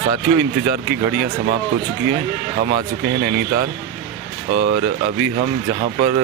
साथियों, इंतज़ार की घड़ियां समाप्त हो चुकी हैं। हम आ चुके हैं नैनीताल और अभी हम जहां पर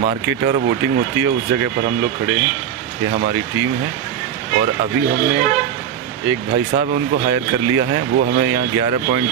मार्केट और वोटिंग होती है उस जगह पर हम लोग खड़े हैं। ये हमारी टीम है और अभी हमने एक भाई साहब उनको हायर कर लिया है। वो हमें यहाँ 11 पॉइंट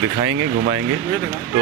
दिखाएंगे, घुमाएंगे। तो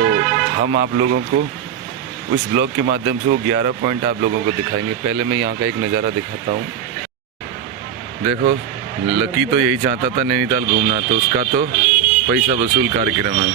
हम आप लोगों को उस ब्लॉग के माध्यम से वो 11 पॉइंट आप लोगों को दिखाएंगे। पहले मैं यहाँ का एक नज़ारा दिखाता हूँ। देखो, लकी तो यही चाहता था नैनीताल घूमना, तो उसका तो पैसा वसूल कार्यक्रम है।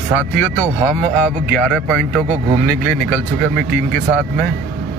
साथियों, तो हम अब 11 पॉइंटों को घूमने के लिए निकल चुके हैं अपनी टीम के साथ में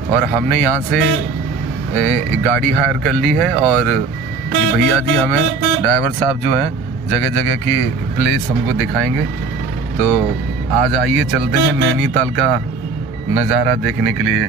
और हमने यहाँ से गाड़ी हायर कर ली है और भैया जी हमें, ड्राइवर साहब जो हैं, जगह जगह की प्लेस हमको दिखाएंगे। तो आज आइए चलते हैं नैनीताल का नज़ारा देखने के लिए।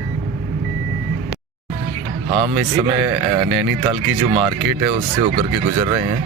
हम इस समय नैनीताल की जो मार्केट है उससे होकर के गुजर रहे हैं।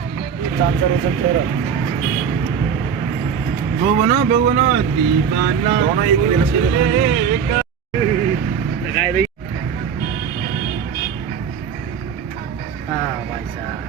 भाई साहब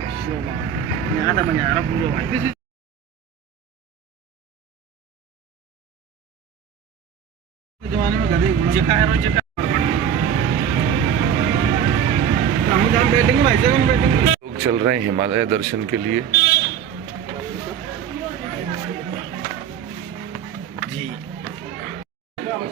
यहाँ था मजा आ रहा पूरा भाई। जमाने में गधे लोग चल रहे हैं हिमालय दर्शन के लिए। जी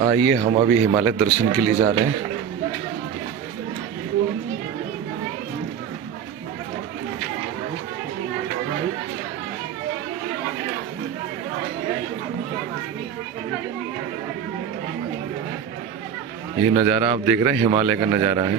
आइए, हम अभी हिमालय दर्शन के लिए जा रहे हैं। ये नज़ारा आप देख रहे हैं, हिमालय का नज़ारा है।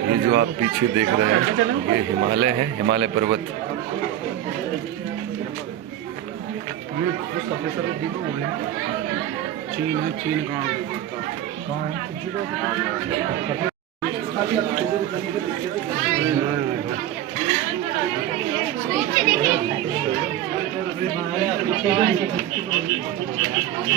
ये जो आप पीछे देख रहे हैं ये हिमालय है, हिमालय पर्वत। चीन है, चीन कहाँ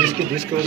देश के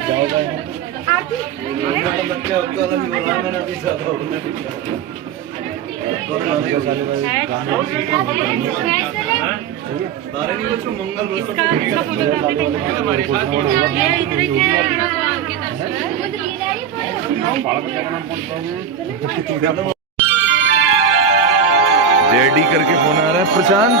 रेडी करके फोन आ रहा है प्रशांत।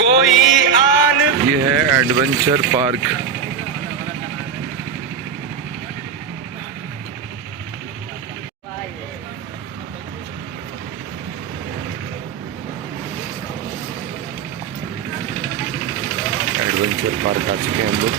कोई आन। ये है एडवेंचर पार्क। एडवेंचर पार्क आ चुके हैं हम लोग।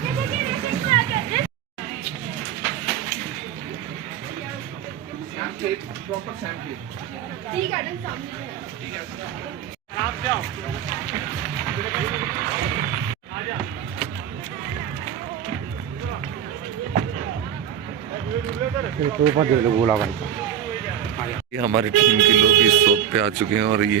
ये हमारी टीम के लोग इस शॉप पे आ चुके हैं और ये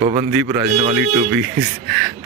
पवनदीप राजन वाली टोपी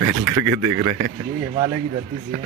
पहन करके देख रहे हैं। ये हिमालय की धरती से है।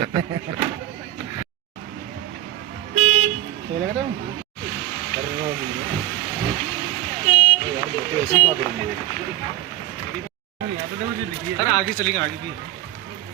अरे आगे चलेंगे, आगे भी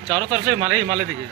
चारों तरफ से हिमालय हिमालय देखिए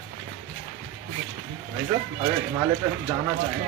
भाई साहब। अगर हिमालय पे हम जाना चाहें।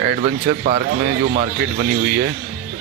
एडवेंचर पार्क में जो मार्केट बनी हुई है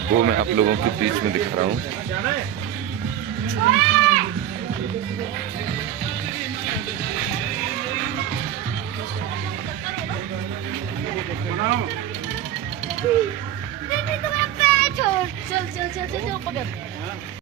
वो मैं आप लोगों के बीच में दिखा रहा हूँ।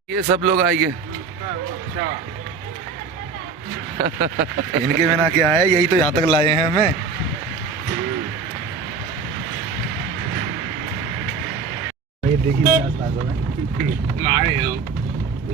ये सब लोग आइए। इनके बिना क्या है, यही तो यहाँ तक लाए हैं हमें। ये देखिए आए हो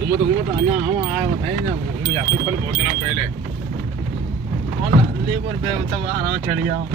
घूमत आना हम आए बताए ना घूम जाते कल बहुत दिनों पहले और लेबर पे तब आराम चढ़ जाओ।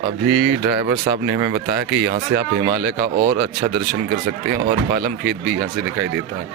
अभी ड्राइवर साहब ने हमें बताया कि यहाँ से आप हिमालय का और अच्छा दर्शन कर सकते हैं और पालम खेत भी यहाँ से दिखाई देता है।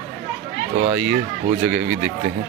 तो आइए वो जगह भी देखते हैं।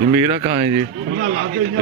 ये मेरा कहाँ है? ये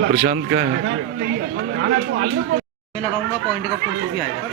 प्रशांत का है। मैं लगाऊंगा पॉइंट का फोटो भी आएगा।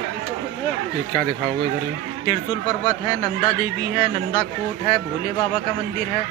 ये क्या दिखाओगे इधर? तिरसुल पर्वत है, नंदा देवी है, नंदा कोट है, भोले बाबा का मंदिर है,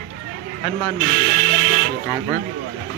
हनुमान मंदिर है। ये कहाँ पे?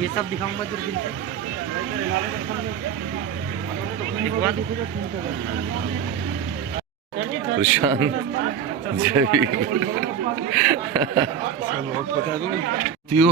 ये सब दिखाऊंगा दूरबीन से। दिखवा दो। प्रशांत जय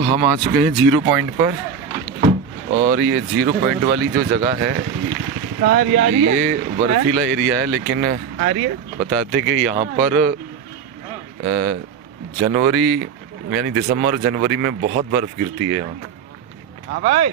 हम आ चुके हैं 0 पॉइंट पर। और ये 0 पॉइंट वाली जो जगह है ये बर्फीला एरिया है, लेकिन बताते कि यहाँ पर जनवरी यानी दिसंबर जनवरी में बहुत बर्फ गिरती है यहाँ। हाँ भाई।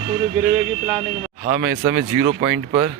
पूरी गिरवे की प्लानिंग में। हाँ, मैं इस समय 0 पॉइंट पर,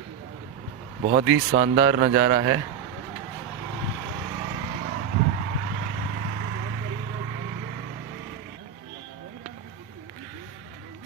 बहुत ही शानदार नज़ारा है।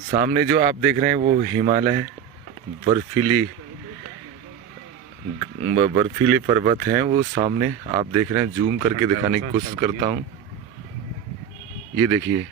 सामने जो आप देख रहे हैं वो हिमालय है, बर्फीले पर्वत हैं वो सामने आप देख रहे हैं। जूम करके दिखाने की कोशिश करता हूँ। ये देखिए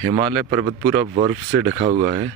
हिमालय पर्वत पूरा बर्फ से ढका हुआ है।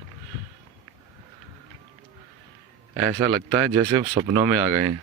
ऐसा लगता है जैसे सपनों में आ गए हैं।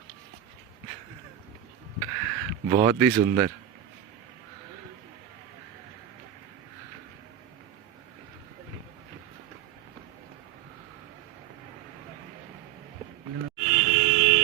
बहुत ही सुंदर।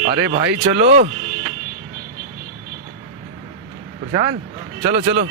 अरे भाई चलो प्रशांत, चलो चलो।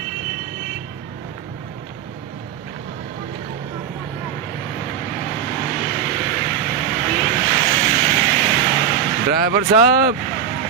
ड्राइवर साहब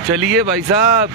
चलिए भाई साहब।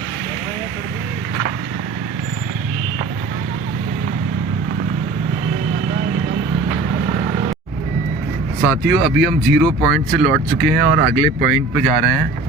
साथियों अभी हम 0 पॉइंट से लौट चुके हैं और अगले पॉइंट पे जा रहे हैं।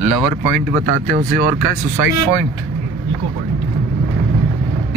लवर पॉइंट बताते हैं उसे, और क्या है, सुसाइड पॉइंट,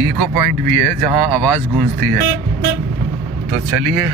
इको पॉइंट भी है जहां आवाज गूंजती है। तो चलिए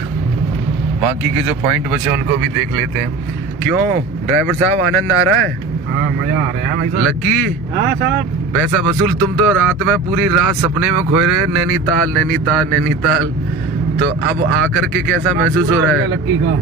बाकी के जो पॉइंट बचे उनको भी देख लेते हैं। क्यों ड्राइवर साहब, आनंद आ रहा है? हाँ मजा आ रहा है भाई साहब। लक्की हाँ साहब, पैसा वसूल। तुम तो रात में पूरी रात सपने में खोए रहे, नैनीताल नैनीताल नैनीताल। तो अब आकर के कैसा महसूस हो रहा है? लक्की का।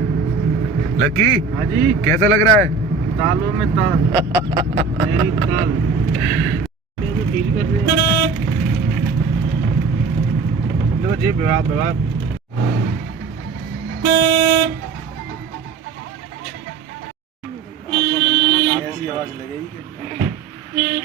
लकी हाँ जी, कैसा लग रहा है? तालों में ताल नैनीताल फील कर रहे हैं। देखो जी विभाग ऐसी आवाज लगेगी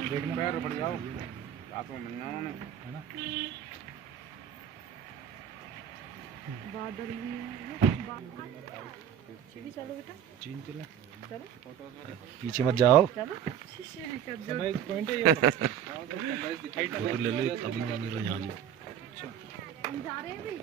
देखने पैर पड़ जाओ रात में मिलना उन्होंने, है ना? बादल भी चलो बेटा, चीन चला चलो पीछे मत जाओ। चलो पॉइंट है ये ले लो अभी मेरा यहाँ जो हम जा रहे हैं भी।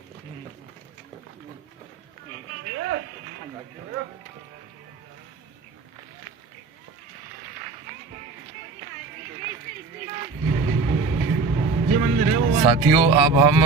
साथियों अब हम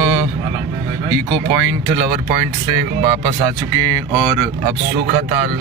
इको पॉइंट लवर पॉइंट से वापस आ चुके हैं और अब सूखा ताल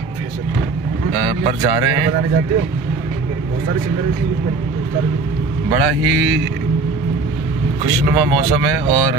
पर जा रहे हैं। बताने जाते हो बहुत सारे सिंगर बड़ा ही खुशनुमा मौसम है और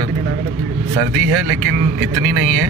सर्दी है लेकिन इतनी नहीं है,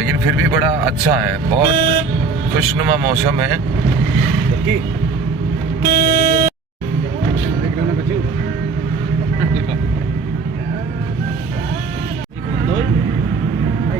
लेकिन फिर भी बड़ा अच्छा है, बहुत खुशनुमा मौसम है।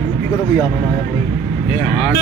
यूपी को तो कोई आना ना आया कोई। ये आज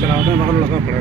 चलाते हैं मगर लगा पड़ा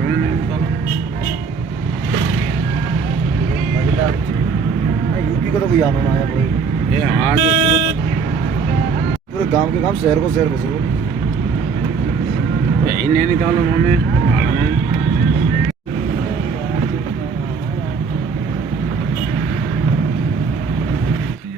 यूपी को तो कोई आना ना आया कोई। ये आज पूरे गांव के काम शहर को शहर बस यही नैनीताल में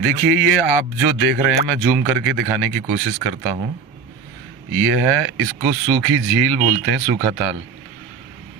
देखिए, ये आप जो देख रहे हैं, मैं जूम करके दिखाने की कोशिश करता हूँ। ये है, इसको सूखी झील बोलते हैं, सूखा ताल।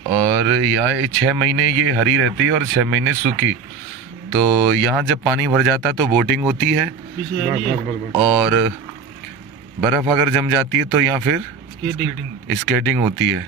और यहाँ 6 महीने ये हरी रहती है और 6 महीने सूखी। तो यहाँ जब पानी भर जाता है तो बोटिंग होती है, और बर्फ़ अगर जम जाती है तो यहाँ फिर स्केटिंग होती है।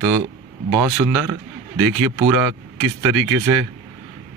तो बहुत सुंदर, देखिए पूरा किस तरीके से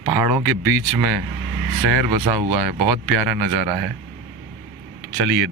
पहाड़ों के बीच में शहर बसा हुआ है, बहुत प्यारा नज़ारा है। चलिए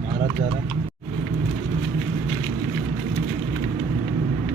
महाराज जा रहा है।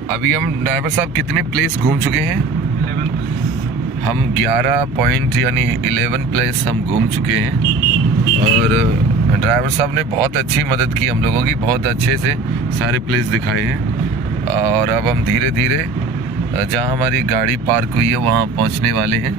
अभी हम ड्राइवर साहब कितने प्लेस घूम चुके हैं? हम 11 पॉइंट यानी 11 प्लेस हम घूम चुके हैं। और ड्राइवर साहब ने बहुत अच्छी मदद की हम लोगों की, बहुत अच्छे से सारे प्लेस दिखाए हैं। और अब हम धीरे धीरे जहां हमारी गाड़ी पार्क हुई है वहां पहुंचने वाले हैं।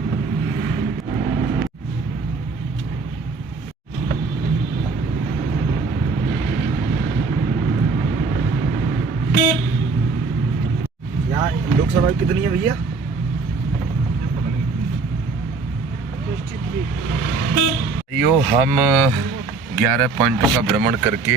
यहाँ लोकसभा कितनी है भैया? यो हम 11 पॉइंटों का भ्रमण करके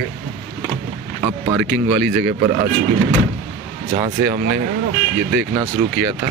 अब पार्किंग वाली जगह पर आ चुके हैं, जहाँ से हमने ये देखना शुरू किया था।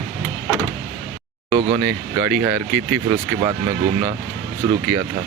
लोगों ने गाड़ी हायर की थी, फिर उसके बाद में घूमना शुरू किया था।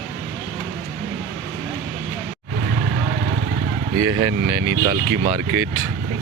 ये है नैनीताल की मार्केट,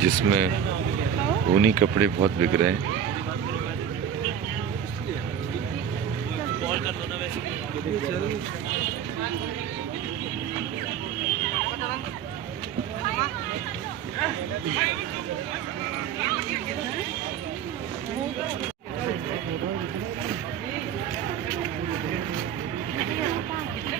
जिसमें ऊनी कपड़े बहुत बिक रहे हैं।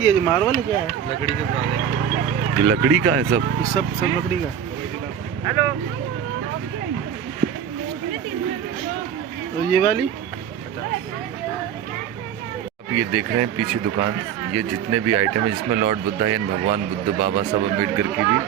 ये जो मार्बल है क्या है? लकड़ी के बना है। ये लकड़ी का है सब? ये सब लकड़ी का। हेलो। तो ये वाली आप ये देख रहे हैं पीछे दुकान, ये जितने भी आइटम है जिसमें लॉर्ड बुद्धा यानी भगवान बुद्ध, बाबा साहब अम्बेडकर की भी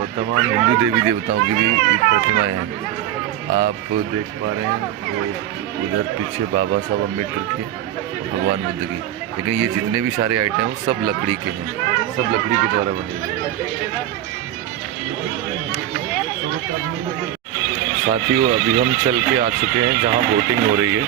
और तमाम हिंदू देवी देवताओं की भी प्रतिमाएं हैं। आप देख पा रहे हैं वो उधर पीछे बाबा साहब अम्बेडकर की, भगवान बुद्ध की। लेकिन ये जितने भी सारे आइटम हैं सब लकड़ी के हैं, सब लकड़ी के द्वारा बने हुए हैं। साथियों, अभी हम चल के आ चुके हैं जहाँ बोटिंग हो रही है।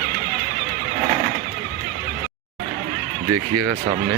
देखिएगा सामने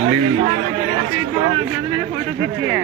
मछली। मैंने फोटो खींची है।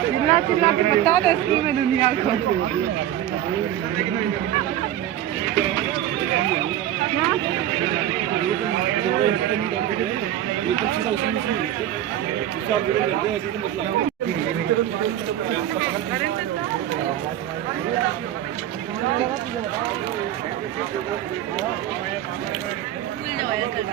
चिल्ला चिल्ला के बता दो इसकी में दुनिया को।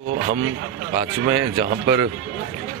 तो हम आ चुके हैं जहाँ पर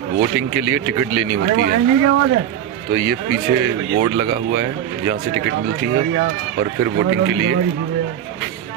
वोटिंग के लिए टिकट लेनी होती है। तो ये पीछे बोर्ड लगा हुआ है, यहाँ से टिकट मिलती है और फिर वोटिंग के लिए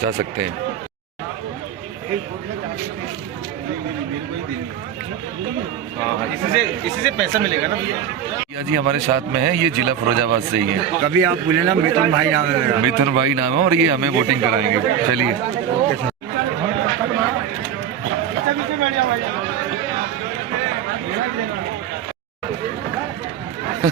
जा सकते हैं। इसी से पैसा मिलेगा ना भैया जी हमारे साथ में है, ये जिला फिरोजाबाद से ही है। कभी आप बोले ना मिथुन भाई नाम है मेरा। मिथुन भाई नाम है और ये हमें वोटिंग कराएंगे। चलिए।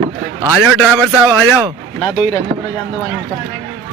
आ जाओ ड्राइवर साहब आ जाओ। ना दो ही रहेंगे, मेरा जान दो वहीं होता।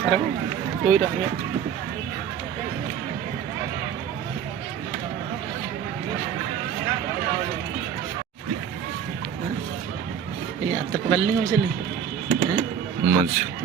अरे दो ही रहेंगे। ये हाथ तो पकड़ लेंगे चलिए,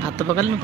हाथ तो पकड़ लो।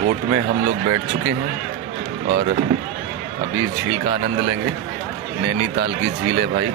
बोट में हम लोग बैठ चुके हैं और अभी झील का आनंद लेंगे। नैनीताल की झील है भाई,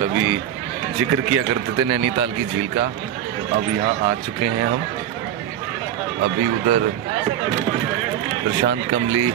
कभी जिक्र किया करते थे नैनीताल की झील का, अब यहाँ आ चुके हैं हम। अभी उधर प्रशांत कमली,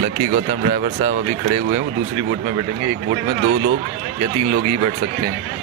लकी, गौतम ड्राइवर साहब अभी खड़े हुए हैं, वो दूसरी बोट में बैठेंगे। एक बोट में 2 लोग या 3 लोग ही बैठ सकते हैं।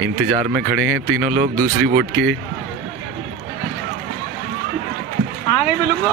इंतजार में खड़े हैं तीनों लोग दूसरी बोट के। आगे मिलूंगा।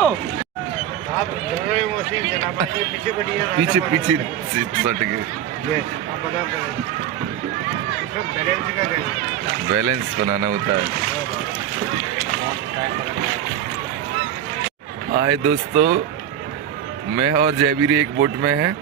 पीछे पीछे सट गए। बैलेंस बनाना होता है। आए दोस्तों, मैं और जयवीर एक बोट में हैं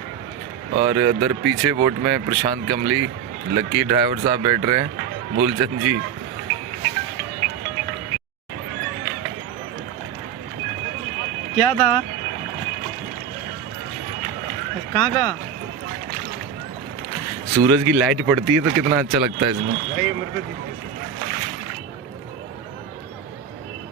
और उधर पीछे बोट में प्रशांत कमली, लकी ड्राइवर साहब बैठ रहे हैं, मूलचंद जी। क्या था? कहाँ का? सूरज की लाइट पड़ती है तो कितना अच्छा लगता है इसमें।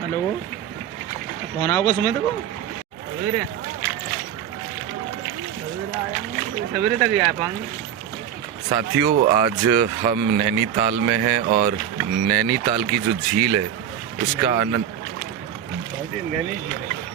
हेलो, फोन आओगे सुमित को? सवेरे तक ही आ पाएंगे। साथियों, आज हम नैनीताल में हैं और नैनीताल की जो झील है उसका आनंद,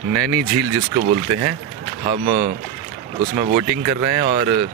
नैनी झील जिसको बोलते हैं, हम उसमें बोटिंग कर रहे हैं और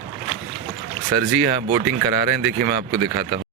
सर जी यहाँ बोटिंग करा रहे हैं। देखिए मैं आपको दिखाता हूँ।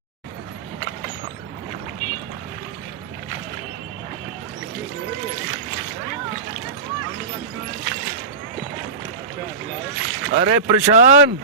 अरे प्रशांत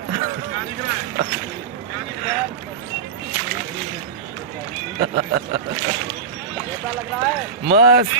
मस्त,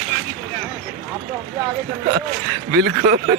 बिल्कुल।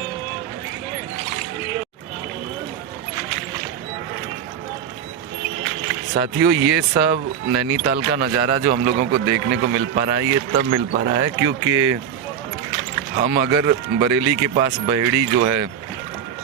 साथियों, ये सब नैनीताल का नज़ारा जो हम लोगों को देखने को मिल पा रहा है, ये तब मिल पा रहा है क्योंकि हम अगर बरेली के पास बहेड़ी जो है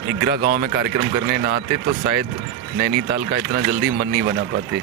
इग्रा गांव में कार्यक्रम करने ना आते तो शायद नैनीताल का इतना जल्दी मन नहीं बना पाते।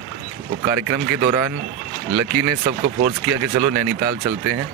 वो कार्यक्रम के दौरान लकी ने सबको फोर्स किया कि चलो नैनीताल चलते हैं,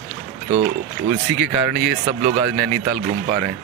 तो उसी के कारण ये सब लोग आज नैनीताल घूम पा रहे हैं।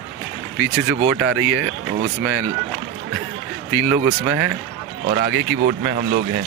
पीछे जो बोट आ रही है उसमें 3 लोग उसमें हैं और आगे की बोट में हम लोग हैं।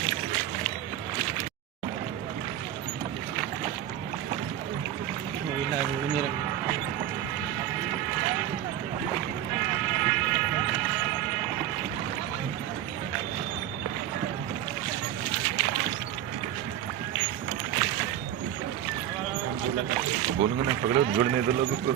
बोलूंगा ना, पकड़ो, जुड़ने दो लोगों को।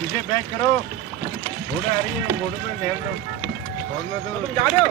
पीछे बैक करो, घोड़ा आ रही है, घोड़े पे ध्यान दो। फोन में तो जा रहे हो?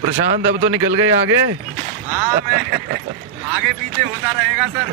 प्रशांत अब तो निकल गए आगे। हाँ, मैं आगे पीछे होता रहेगा सर।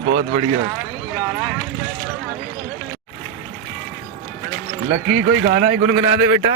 बहुत बढ़िया। लकी कोई गाना ही गुनगुना दे बेटा।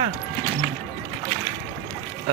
हाँ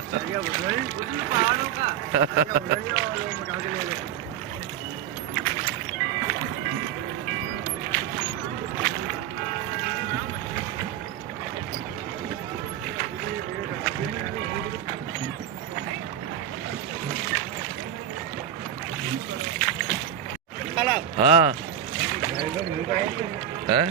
हैं?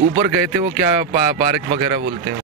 ऊपर गए थे वो क्या पार्क वगैरह बोलते हैं।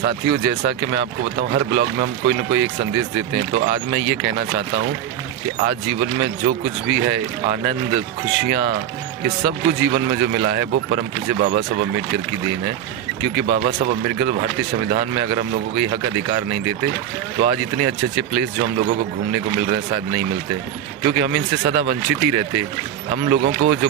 साथियों, जैसा कि मैं आपको बताऊं, हर ब्लॉग में हम कोई ना कोई एक संदेश देते हैं। तो आज मैं ये कहना चाहता हूं कि आज जीवन में जो कुछ भी है, आनंद, खुशियाँ, ये सब कुछ जीवन में जो मिला है वो परम पूज्य बाबा साहब अम्बेडकर की देन है। क्योंकि बाबा साहब अम्बेडकर भारतीय संविधान में अगर हम लोगों को ये हक अधिकार नहीं देते तो आज इतने अच्छे अच्छे प्लेस जो हम लोगों को घूमने को मिल रहे हैं शायद नहीं मिलते, क्योंकि हम इनसे सदा वंचित ही रहते। हम लोगों को जो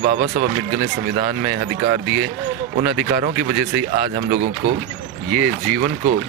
बाबा साहब अम्बेडकर ने संविधान में अधिकार दिए, उन अधिकारों की वजह से ही आज हम लोगों को ये जीवन को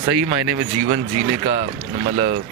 सही मायने में जीवन जीने का, मतलब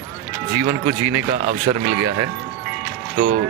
जीवन को जीने का अवसर मिल गया है। तो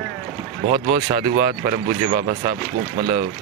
बहुत बहुत साधुवाद परम पूज्य बाबा साहब को, मतलब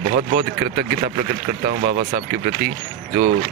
बहुत बहुत कृतज्ञता प्रकट करता हूँ बाबा साहब के प्रति, जो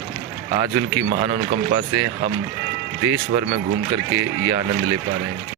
आज उनकी महान अनुकंपा से हम देश भर में घूम करके ये आनंद ले पा रहे हैं।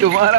तुम्हारा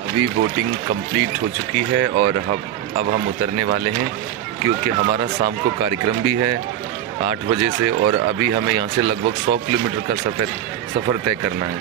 अभी वोटिंग कंप्लीट हो चुकी है और अब हम उतरने वाले हैं, क्योंकि हमारा शाम को कार्यक्रम भी है 8 बजे से, और अभी हमें यहाँ से लगभग 100 किलोमीटर का सफ़र तय करना है।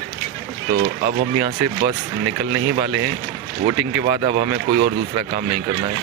तो अब हम यहाँ से बस निकलने ही वाले हैं। वोटिंग के बाद अब हमें कोई और दूसरा काम नहीं करना है।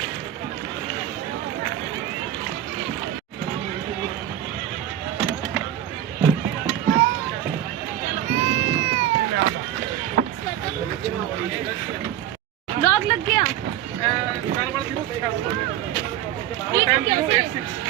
लॉक लग गया।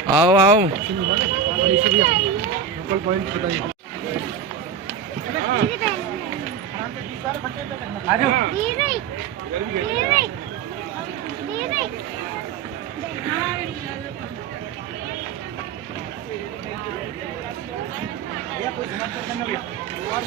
आओ आओ,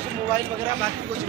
मोबाइल वगैरह बाकी कुछ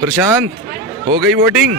प्रशांत, हो गई वोटिंग?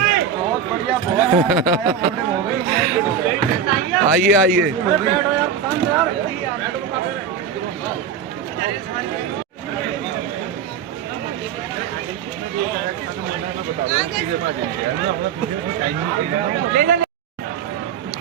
आइए आइए।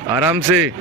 आराम से।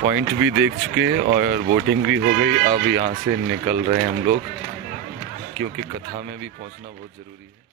पॉइंट भी देख चुके हैं और वोटिंग भी हो गई। अब यहाँ से निकल रहे हैं हम लोग, क्योंकि कथा में भी पहुँचना बहुत ज़रूरी है।